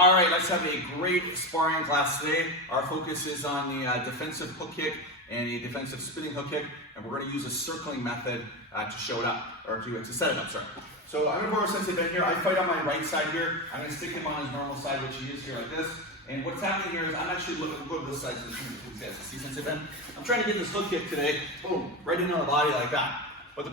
All right, let's have a great sparring class today. Our focus is on the defensive hook kick and a defensive spinning hook kick, and we're going to use a circling method to show it up, or to set it up, sorry. So I'm going to borrow Sensei Ben here. I fight on my right side here. I'm going to stick him on his normal side, which he is here like this. And what's happening here is I'm actually looking, go to this side so you can see Sensei Ben. I'm trying to get this hook kick today, boom, right into the body like that. But the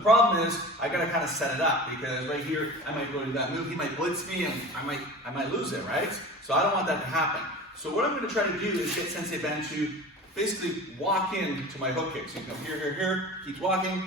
problem is, I gotta kind of set it up because right here, I might go to that move, he might blitz me and I might lose it, right? So I don't want that to happen. So what I'm gonna try to do is get Sensei Ben to basically walk into my hook kick. So you come here, keeps walking,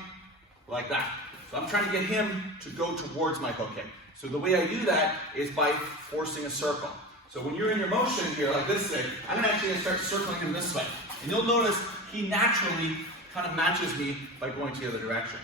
like that. So I'm trying to get him to go towards my hook kick. So the way I do that is by forcing a circle. So when you're in your motion here, like this thing, I'm actually gonna start circling him this way. And you'll notice he naturally kind of matches me by going to the other direction.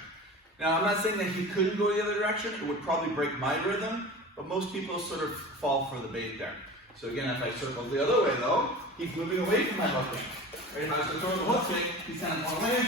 Now, I'm not saying that he couldn't go the other direction. It would probably break my rhythm, but most people sort of fall for the bait there. So again, if I circle the other way though, he's moving away from my hook kick. Right? If I was to throw the hook kick, he's kind of going away,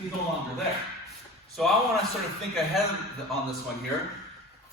he's no longer there. So I want to sort of think ahead on this one here,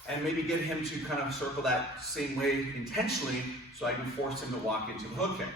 and maybe get him to kind of circle that same way intentionally, so I can force him to walk into the hook kick.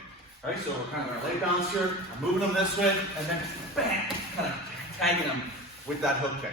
All right, so we're kind of going to lay balance here, I'm moving him this way, and then bam, kind of tagging him with that hook kick.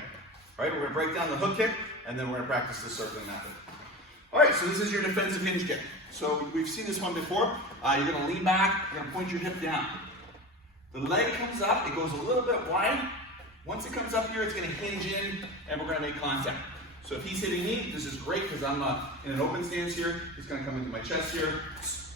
All right, we're going to break down the hook kick, and then we're going to practice the circling method. All right, so this is your defensive hinge kick. So we've seen this one before. You're going to lean back, you're going to point your hip down. The leg comes up, it goes a little bit wide. Once it comes up here, it's going to hinge in, and we're going to make contact. So if he's hitting me, this is great because I'm in an open stance here. He's going to come into my chest here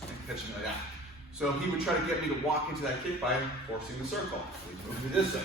and catch me like that. So he would try to get me to walk into that kick by forcing the circle. So he's moving me this way.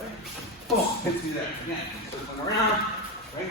Right? Boom, hits me there. Again, circling around, right?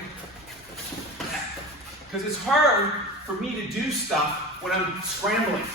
Because it's hard for me to do stuff when I'm scrambling.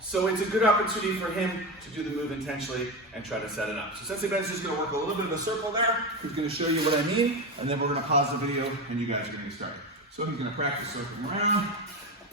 So it's a good opportunity for him to do the move intentionally and try to set it up. So Sensei Ben's just going to work a little bit of a circle there. He's going to show you what I mean, and then we're going to pause the video and you guys are going to get started. So he's going to practice circling around,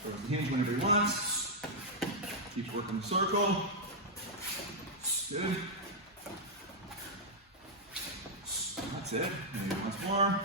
throws the hinge whenever he wants, keeps working the circle. Good. That's it. Maybe once more.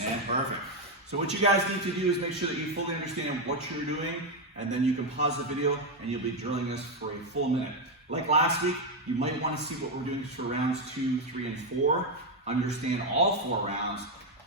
And perfect. So what you guys need to do is make sure that you fully understand what you're doing, and then you can pause the video and you'll be drilling this for a full minute. Like last week, you might want to see what we're doing for rounds 2, 3, and 4. Understand all 4 rounds,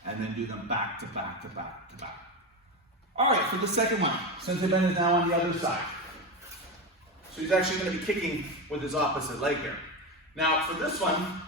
and then do them back to back to back to back. All right, for the second one, Sensei Ben is now on the other side. So he's actually going to be kicking with his opposite leg here. Now for this one,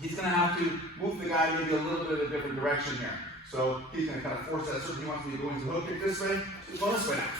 he's going to have to move the guy maybe a little bit of a different direction here. So he's going to kind of force that circle. He wants me to go into the hook kick this way. So he's going this way now.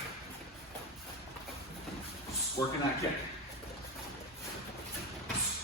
Working that kick.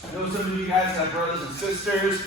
I know some of you guys have brothers and sisters,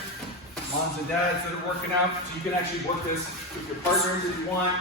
moms and dads that are working out. So you can actually work this with your partners if you want.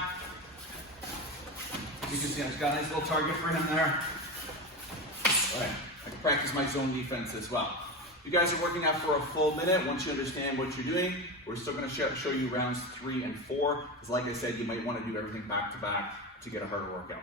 You can see I've got a nice little target for him there. All right. I can practice my zone defense as well. You guys are working out for a full minute. Once you understand what you're doing, we're still going to show you rounds 3 and 4. Because like I said, you might want to do everything back to back to get a harder workout.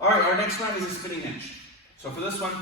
All right, our next round is a spinning hinge. So for this one,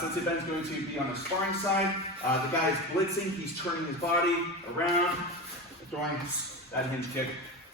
Sensei Ben's going to be on the sparring side. The guy is blitzing. He's turning his body around, throwing that hinge kick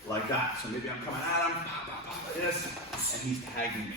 like that. So maybe I'm coming at him, pop, pop, pop, like this, and he's tagging me.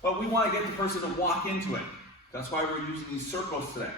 But we want to get the person to walk into it. That's why we're using these circles today.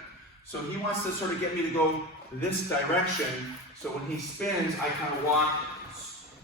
So he wants to sort of get me to go this direction, so when he spins, I kind of walk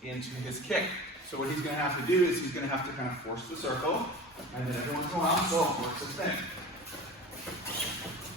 into his kick. So what he's going to have to do is he's going to have to kind of force the circle, and then everyone's going out, so force the spin.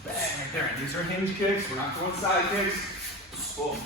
Bang, right there. And these are hinge kicks. We're not throwing side kicks. Boom,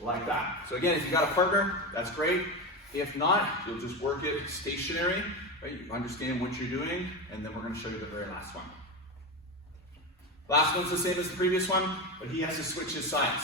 like that. So again, if you got a partner, that's great. If not, you'll just work it stationary, right? You understand what you're doing, and then we're going to show you the very last one. Last one's the same as the previous one, but he has to switch his sides.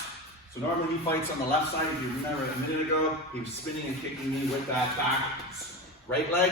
So normally he fights on the left side. If you remember a minute ago, he was spinning and kicking me with that back right leg.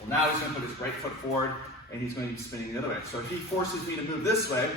Well, now he's going to put his right foot forward, and he's going to be spinning the other way. So if he forces me to move this way,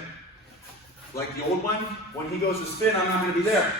like the old one, when he goes to spin, I'm not going to be there.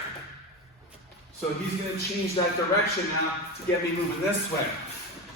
So he's going to change that direction now to get me moving this way.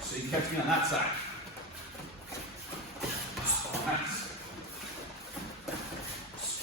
So he catch me on that side. Nice.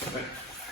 Okay.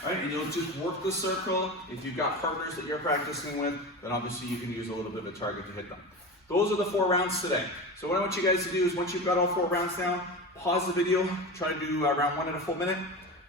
Right, and you'll just work the circle. If you've got partners that you're practicing with, then obviously you can use a little bit of a target to hit them. Those are the 4 rounds today. So what I want you guys to do is once you've got all 4 rounds down, pause the video, try to do round 1 in a full minute,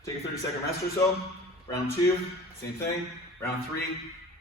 take a 30-second rest or so. Round 2, same thing. Round 3,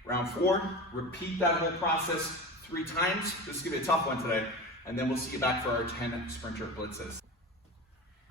round 4, repeat that whole process 3 times. This is gonna be a tough one today. And then we'll see you back for our 10 sprinter blitzes.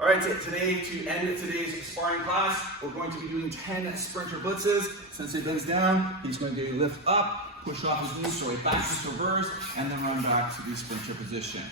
All right, today, to end today's sparring class, we're going to be doing 10 sprinter blitzes. Sensei lays down, he's going to lift up, push off his knees, so he backs to reverse, and then run back to the sprinter position.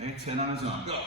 Okay, 10 on his own, go.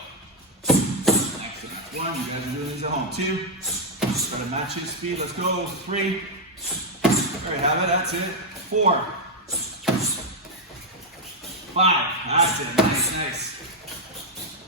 Excellent, that's 1, you guys are doing these at home. 2, gotta match his speed, let's go. 3, there we have it, that's it. 4, 5, that's it, nice.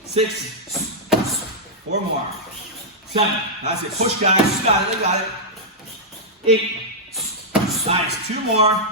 6, 4 more. 7, that's it, push guys, you got it, they got it. 8, nice, 2 more.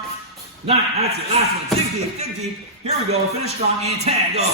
9, that's it, last one, dig deep. Here we go, finish strong, and 10, go.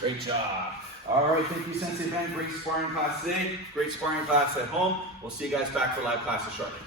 Great job. All right, thank you, Sensei Ben. Great sparring class today. Great sparring class at home. We'll see you guys back for live classes shortly.